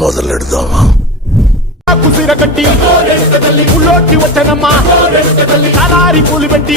మొదలెడదామా? కుసిర కట్టి పుల్లోటి వచ్చనమ్మా, కలారి పూలు పెట్టి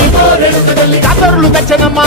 కదరులు తెచ్చనమ్మా,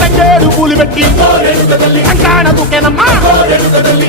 తంగేడు పూలు పెట్టి కంకాణ దుకేనమ్మా,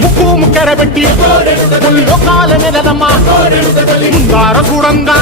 ముక్కు ముక్కెర పెట్టి ముల్లోకాల నెలనమ్మా, ముందార చూడంగా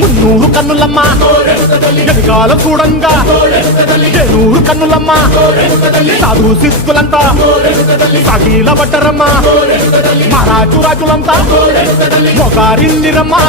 మున్నూరు కన్నులమ్మా, వెనకాల చూడంగా ఏనూరు కన్నులమ్మా, సాధు శిస్తులంతా సగీల పట్టరమ్మా, మహారాజు రాజులంతా మొగారిందిరమ్మా,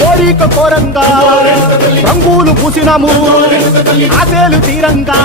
కోరిక కోరంగా రంగులు పూసినాము, ఆశలు తీరంగా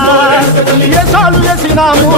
ఏసాలు వేసినాము,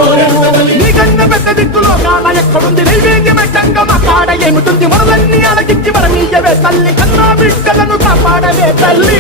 నీకన్నా పెద్ద దిక్కులో కాన ఎక్కడుంది నైవేద్యం పెట్టంగా మా కాడ ఏమిటుంది, మనలన్నీ అలగించి మరమీయవే తల్లి, కన్నా బిడ్డలను కాపాడవే తల్లి.